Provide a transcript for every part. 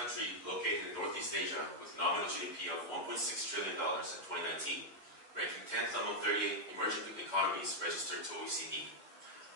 country located in Northeast Asia with nominal GDP of $1.6 trillion in 2019, ranking 10th among 38 emerging economies registered to OECD.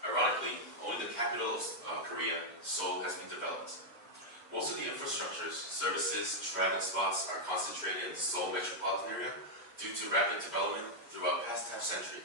Ironically, only the capital of Korea, Seoul, has been developed. Most of the infrastructures, services, travel spots are concentrated in the Seoul metropolitan area due to rapid development throughout past half-century.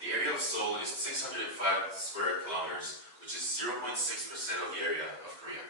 The area of Seoul is 605 square kilometers, which is 0.6% of the area of Korea.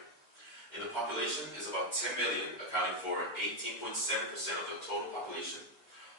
And the population is about 10 million, accounting for 18.7% of the total population.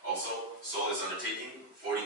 Also, Seoul is undertaking 49%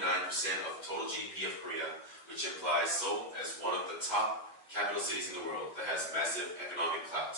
of total GDP of Korea, which implies Seoul as one of the top capital cities in the world that has massive economic clout.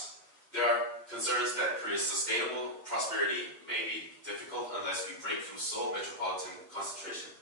There are concerns that Korea's sustainable prosperity may be difficult unless we break from Seoul metropolitan concentration.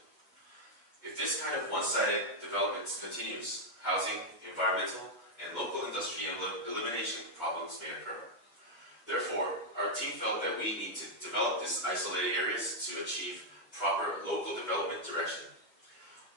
If this kind of one-sided development continues, housing, environmental, and local industry elimination problems may occur. Therefore, our team felt that we need to develop these isolated areas to achieve proper local development direction.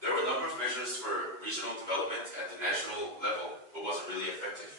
There were a number of measures for regional development at the national level, but wasn't really effective.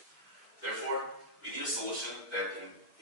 Therefore, we need a solution that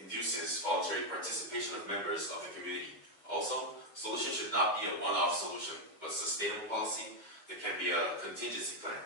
induces voluntary participation of members of the community. Also, solution should not be a one-off solution, but sustainable policy that can be a contingency plan.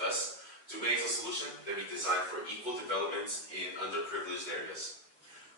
Thus, DUME is a solution that we designed for equal development in underprivileged areas.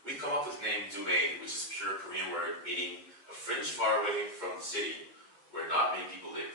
We come up with the name DUME, which is a pure Korean word meaning a fringe far away from the city where not many people live.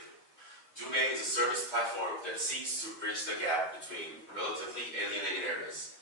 DUME is a service platform that seeks to bridge the gap between relatively alienated areas.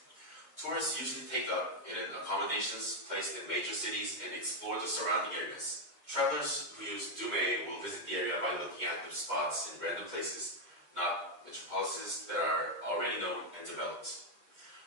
Tourists usually take up in accommodations placed in major cities and explore the surrounding areas. Travelers who use DUME will visit the area by looking at the spots in random places, not metropolises that are already known and developed.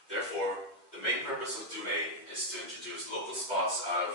Therefore, the main purpose of DUME is to introduce local spots out of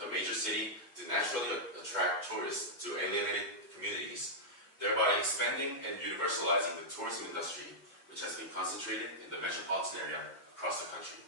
the major city to naturally attract tourists to alienated communities, thereby expanding and universalizing the tourism industry, which has been concentrated in the metropolitan area across the country.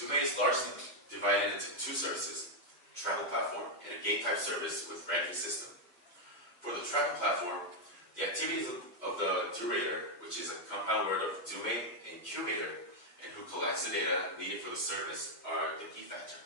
DUME is largely divided into two services, travel platform and a gate-type service with ranking system. For the travel platform, the activities of the curator, which is a compound word of DUME and curator, and who collects the data needed for the service, are the key factor.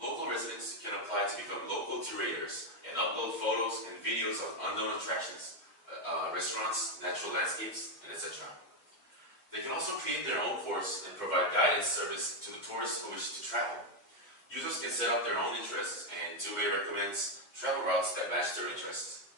Local residents can apply to become local curators and upload photos and videos of unknown attractions, restaurants, natural landscapes, and etc. They can also create their own course and provide guidance service to the tourists who wish to travel. Users can set up their own interests, and DUME recommends travel routes that match their interests.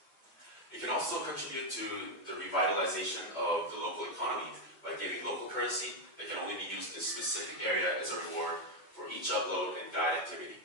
It can also contribute to the revitalization of the local economy by giving local currency that can only be used in a specific area as a reward for each upload and guide activity.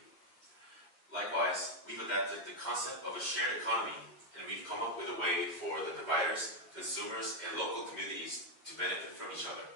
Likewise, we've adapted the concept of a shared economy, and we've come up with a way for the dividers, consumers, and local communities to benefit from each other.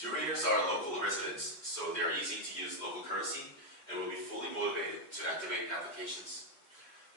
Curators are local residents, so they are easy to use local currency and will be fully motivated to activate applications.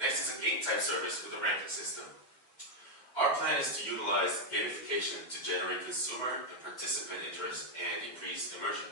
Next is a game-type service with a ranking system. Our plan is to utilize gamification to generate consumer and participant interest and increase immersion.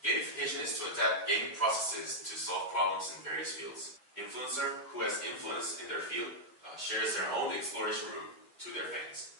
Gamification is to adapt gaming processes to solve problems in various fields. Influencer who has influence in their field shares their own exploration route to their fans.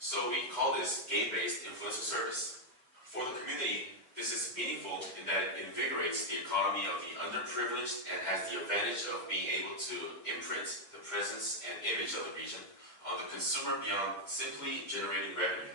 So we call this game-based influencer service. For the community, this is meaningful in that it invigorates the economy of the underprivileged and has the advantage of being able to imprint the presence and image of the region on the consumer beyond simply generating revenue.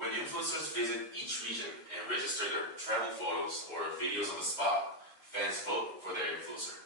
When influencers visit each region and register their travel photos or videos on the spot, fans vote for their influencer.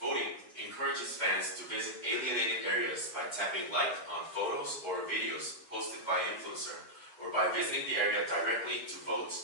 Voting encourages fans to visit alienated areas by tapping like on photos or videos posted by influencer, or by visiting the area directly to vote,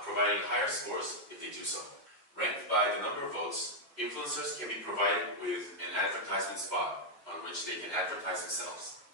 providing higher scores if they do so. Ranked by the number of votes, influencers can be provided with an advertisement spot on which they can advertise themselves.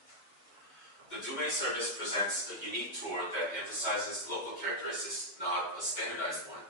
The DUME service presents a unique tour that emphasizes local characteristics, not a standardized one.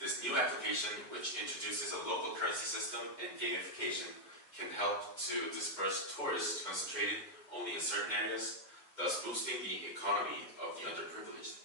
This new application, which introduces a local currency system and gamification, can help to disperse tourists concentrated only in certain areas, thus boosting the economy of the underprivileged.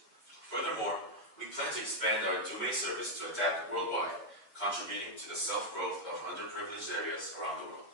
Furthermore, we plan to expand our DUME service to adapt worldwide, contributing to the self-growth of underprivileged areas around the world.